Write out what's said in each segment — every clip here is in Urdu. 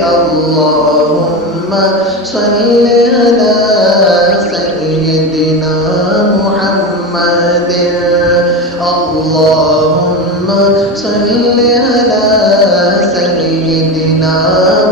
اللهم صل على سيدنا محمد اللهم صل على سيدنا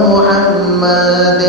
محمد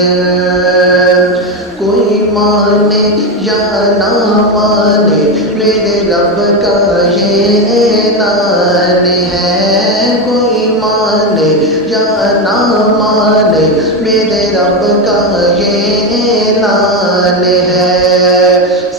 کوئی مانے یا نہ مانے میرے رب کا یہ اعلان ہے کوئی مانے یا نہ مانے میرے رب کا یہ اعلان ہے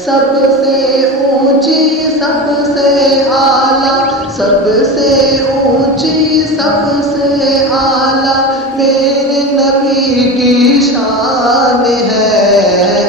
سب سے اونچی سب سے اعلیٰ سب سے اونچی سب سے اعلیٰ میرے نبی کی شان ہے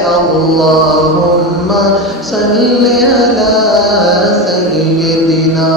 اللہم صل علی سیدنا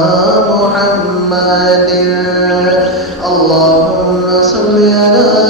محمد اللہم صل علی